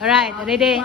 Alright, ready?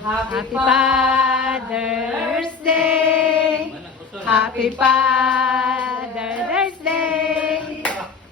Happy Father's Day. Happy Father's Day.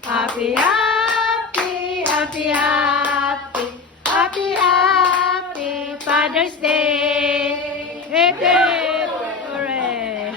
Happy, happy, happy, happy, happy, happy Father's Day. Hip, hip, hooray.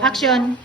Action.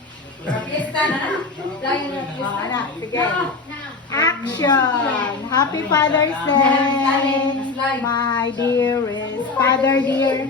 Action. Happy Father's Day. My dearest Father dear.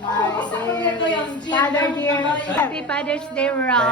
My dearest Father dear. Happy Father's Day, Rob.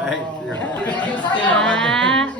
Thank you.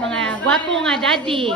Mga gwapo nga daddy.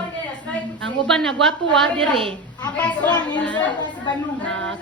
Ang uban na gwapo wa dire.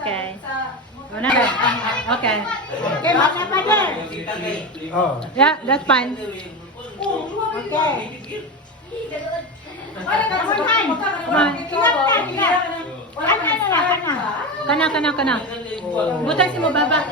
Okay. Okay. Oh. Yeah, that's fine. Okay. Kana. Butas mo baba.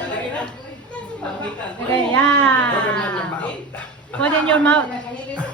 Okay, yeah. Put in your mouth.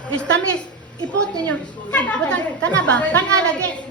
This tummy, iput in your... Butas, kana ba? Kana lagi.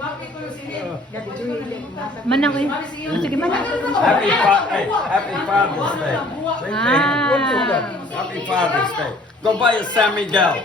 Manang ko yun. Sige, manang. Happy Father's Day. Happy Father's Day. Go buy a San Miguel.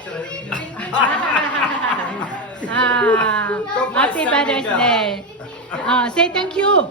Happy Father's Day. Say thank you.